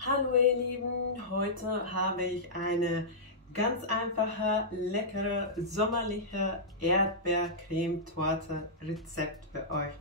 Hallo ihr Lieben, heute habe ich eine ganz einfache, leckere, sommerliche Erdbeercremetorte Rezept für euch.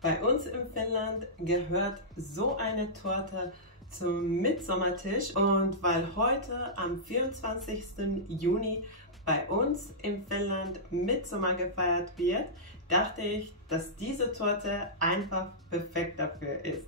Bei uns in Finnland gehört so eine Torte zum Mitsommertisch und weil heute am 24. Juni bei uns in Finnland Mittsommer gefeiert wird, dachte ich, dass diese Torte einfach perfekt dafür ist.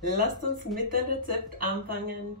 Lasst uns mit dem Rezept anfangen.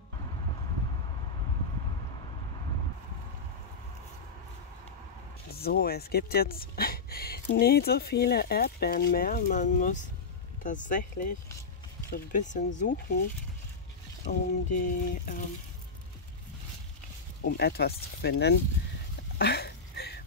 So, es gibt jetzt nicht so viele Erdbeeren mehr. Man muss tatsächlich so ein bisschen suchen, um etwas zu finden.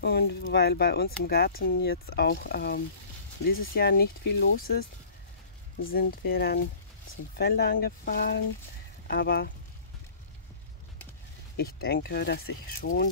Und weil bei uns im Garten jetzt auch dieses Jahr nicht viel los ist, sind wir dann zum Feldern gefahren, aber ich denke, dass ich schon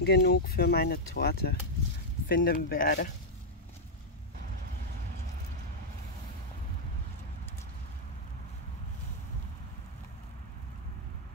genug für meine Torte finden werde.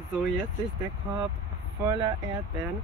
So, jetzt ist der Korb voller Erdbeeren.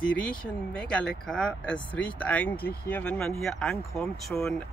Die riechen mega lecker. Es riecht eigentlich hier, wenn man hier ankommt, schon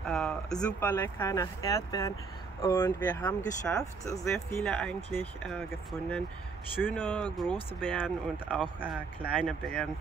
super lecker nach Erdbeeren. Und wir haben geschafft, sehr viele eigentlich gefunden. Schöne große Beeren und auch kleine Beeren.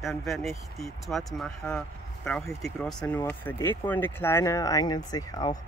Dann, wenn ich die Torte mache, brauche ich die große nur für Deko und die kleine eignet sich auch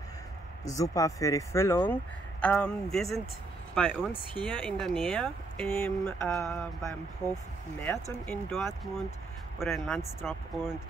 super für die Füllung. Wir sind bei uns hier in der Nähe beim Hof Merten in Dortmund oder in Landstrop und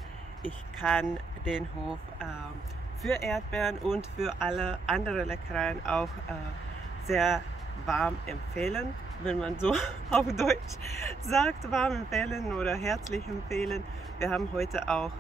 ich kann den Hof für Erdbeeren und für alle anderen Leckereien auch sehr warm empfehlen, wenn man so auf Deutsch sagt, warm empfehlen oder herzlich empfehlen. Wir haben heute auch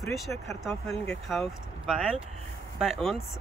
frische Kartoffeln gekauft, weil bei uns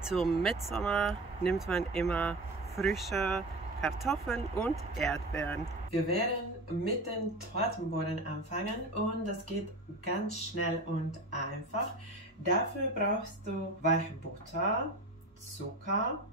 zum Mitsommer nimmt man immer frische Kartoffeln und Erdbeeren. Wir werden mit den Tortenbohnen anfangen und das geht ganz schnell und einfach. Dafür brauchst du weiche Butter, Zucker,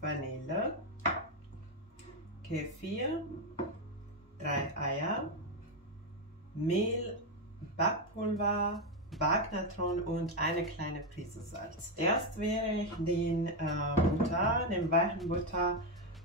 Vanille, Kefir, 3 Eier, Mehl, Backpulver, Backnatron und eine kleine Prise Salz. Erst werde ich den weichen Butter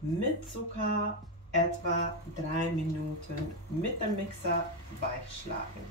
mit Zucker etwa 3 Minuten mit dem Mixer weich schlagen.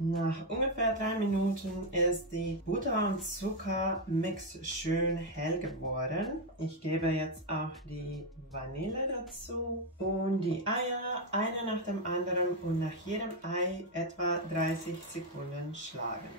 Nach ungefähr 3 Minuten ist die Butter- und Zuckermix schön hell geworden. Ich gebe jetzt auch die Vanille dazu und die Eier, eine nach dem anderen und nach jedem Ei etwa 30 Sekunden schlagen.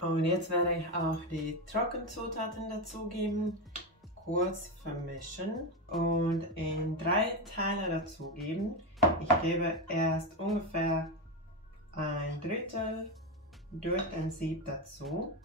Und jetzt werde ich auch die Trockenzutaten dazugeben, kurz vermischen und in 3 Teile dazugeben. Ich gebe erst ungefähr 1/3 durch ein Sieb dazu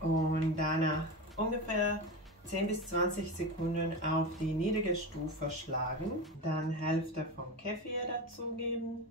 und danach ungefähr 10 bis 20 Sekunden auf die niedrige Stufe schlagen. Dann Hälfte vom Kefir dazugeben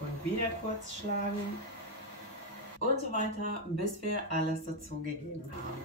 und wieder kurz schlagen und so weiter, bis wir alles dazugegeben haben.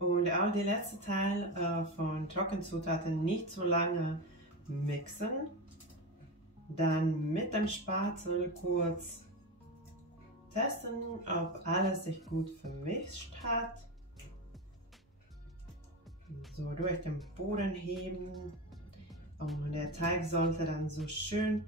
Und auch der letzte Teil von Trockenzutaten nicht so lange mixen. Dann mit dem Spatel kurz testen, ob alles sich gut vermischt hat. So durch den Boden heben. Und der Teig sollte dann so schön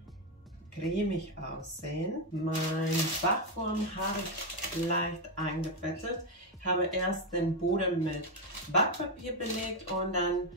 cremig aussehen. Mein Backform habe ich leicht eingefettet. Ich habe erst den Boden mit Backpapier belegt und dann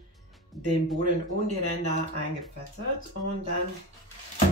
den Boden und die Ränder eingefettet und dann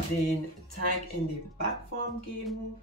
den Teig in die Backform geben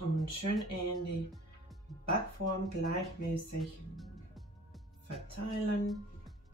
und schön in die Backform gleichmäßig verteilen.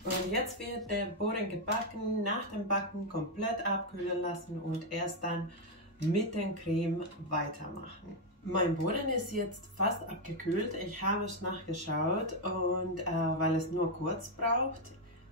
Und jetzt wird der Boden gebacken, nach dem Backen komplett abkühlen lassen und erst dann mit der Creme weitermachen. Mein Boden ist jetzt fast abgekühlt, ich habe es nachgeschaut und weil es nur kurz braucht,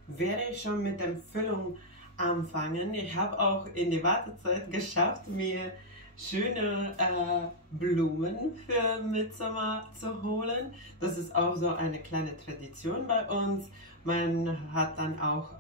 werde ich schon mit der Füllung anfangen. Ich habe auch in der Wartezeit geschafft, mir schöne Blumen für Mitsommer zu holen. Das ist auch so eine kleine Tradition bei uns. Man hat dann auch,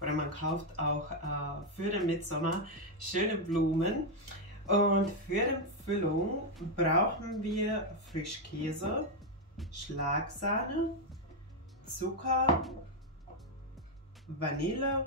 oder man kauft auch für den Mitsommer schöne Blumen. Und für die Füllung brauchen wir Frischkäse, Schlagsahne, Zucker, Vanille,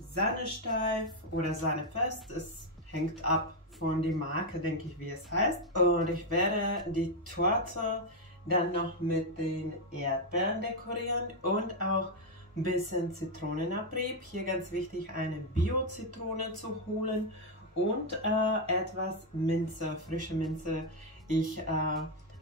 Sahnesteif oder Sahnefest. Es hängt ab von der Marke, denke ich, wie es heißt. Und ich werde die Torte dann noch mit den Erdbeeren dekorieren und auch ein bisschen Zitronenabrieb. Hier ganz wichtig, eine Bio-Zitrone zu holen und etwas Minze, frische Minze. Ich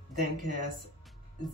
denke, es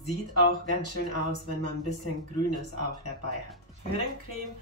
sieht auch ganz schön aus, wenn man ein bisschen Grünes auch dabei hat. Für den Creme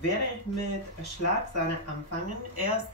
werde ich mit Schlagsahne anfangen. Erst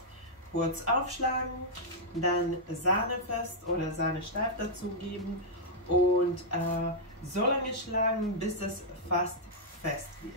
kurz aufschlagen, dann Sahnefest oder Sahnesteif dazugeben und so lange schlagen, bis es fast fest wird.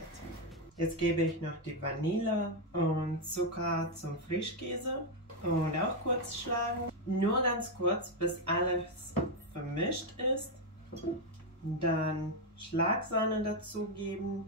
Jetzt gebe ich noch die Vanille und Zucker zum Frischkäse und auch kurz schlagen. Nur ganz kurz, bis alles vermischt ist. Dann Schlagsahne dazugeben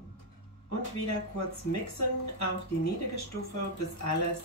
und wieder kurz mixen auf die niedrige Stufe, bis alles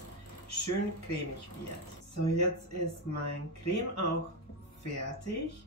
schön cremig wird. So, jetzt ist mein Creme auch fertig.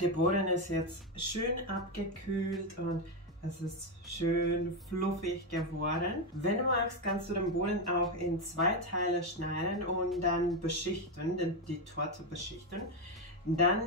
Der Boden ist jetzt schön abgekühlt und es ist schön fluffig geworden. Wenn du magst, kannst du den Boden auch in 2 Teile schneiden und dann beschichten, die Torte beschichten. Dann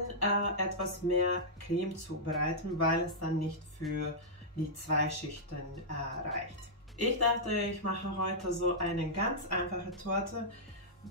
etwas mehr Creme zubereiten, weil es dann nicht für die 2 Schichten reicht. Ich dachte, ich mache heute so eine ganz einfache Torte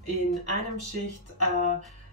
in einem Schicht,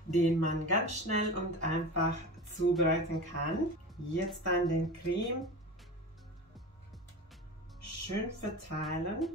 den man ganz schnell und einfach zubereiten kann. Jetzt dann den Creme schön verteilen.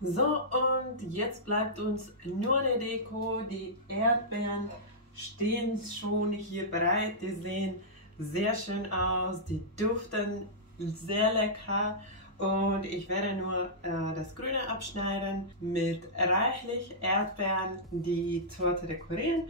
So, und jetzt bleibt uns nur die Deko. Die Erdbeeren stehen schon hier bereit. Die sehen sehr schön aus, die duften sehr lecker. Und ich werde nur das Grüne abschneiden, mit reichlich Erdbeeren die Torte dekorieren,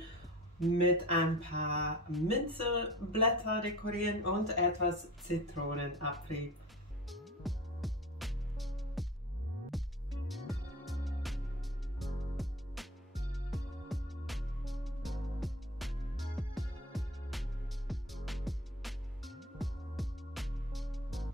mit ein paar Minzeblätter dekorieren und etwas Zitronenabrieb.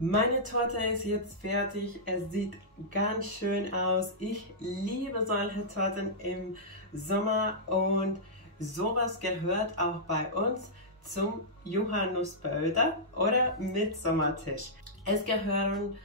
Meine Torte ist jetzt fertig, es sieht ganz schön aus. Ich liebe solche Torten im Sommer und sowas gehört auch bei uns zum Johannisböder oder Mitsommertisch. Es gehören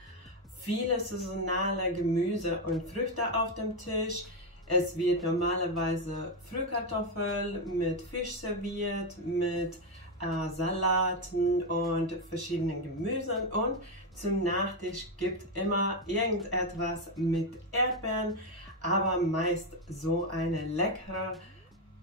viele saisonale Gemüse und Früchte auf dem Tisch. Es wird normalerweise Frühkartoffel mit Fisch serviert, mit Salaten und verschiedenen Gemüsen, und zum Nachtisch gibt immer irgendetwas mit Erdbeeren, aber meist so eine leckere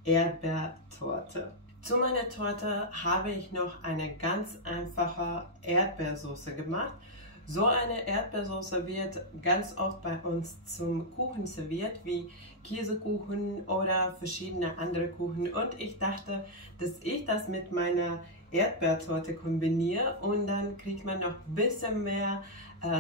Erdbeertorte. Zu meiner Torte habe ich noch eine ganz einfache Erdbeersoße gemacht. So eine Erdbeersoße wird ganz oft bei uns zum Kuchen serviert, wie Käsekuchen oder verschiedene andere Kuchen. Und ich dachte, dass ich das mit meiner Erdbeertorte kombiniere und dann kriegt man noch ein bisschen mehr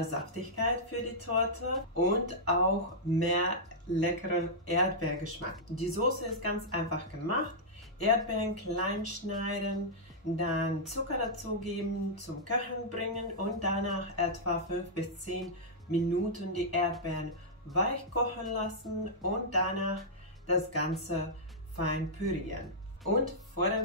Saftigkeit für die Torte und auch mehr leckeren Erdbeergeschmack. Die Soße ist ganz einfach gemacht. Erdbeeren klein schneiden, dann Zucker dazugeben, zum Köcheln bringen und danach etwa 5 bis 10 Minuten die Erdbeeren weich kochen lassen und danach das Ganze fein pürieren und vor dem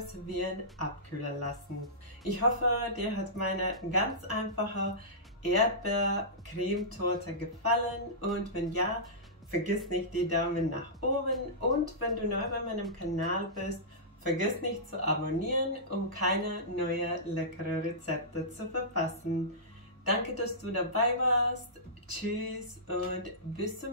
Servieren abkühlen lassen. Ich hoffe, dir hat meine ganz einfache Erdbeer-Cremetorte gefallen, und wenn ja, vergiss nicht die Daumen nach oben, und wenn du neu bei meinem Kanal bist, vergiss nicht zu abonnieren, um keine neuen leckeren Rezepte zu verpassen. Danke, dass du dabei warst. Tschüss und bis zum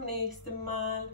nächsten Mal.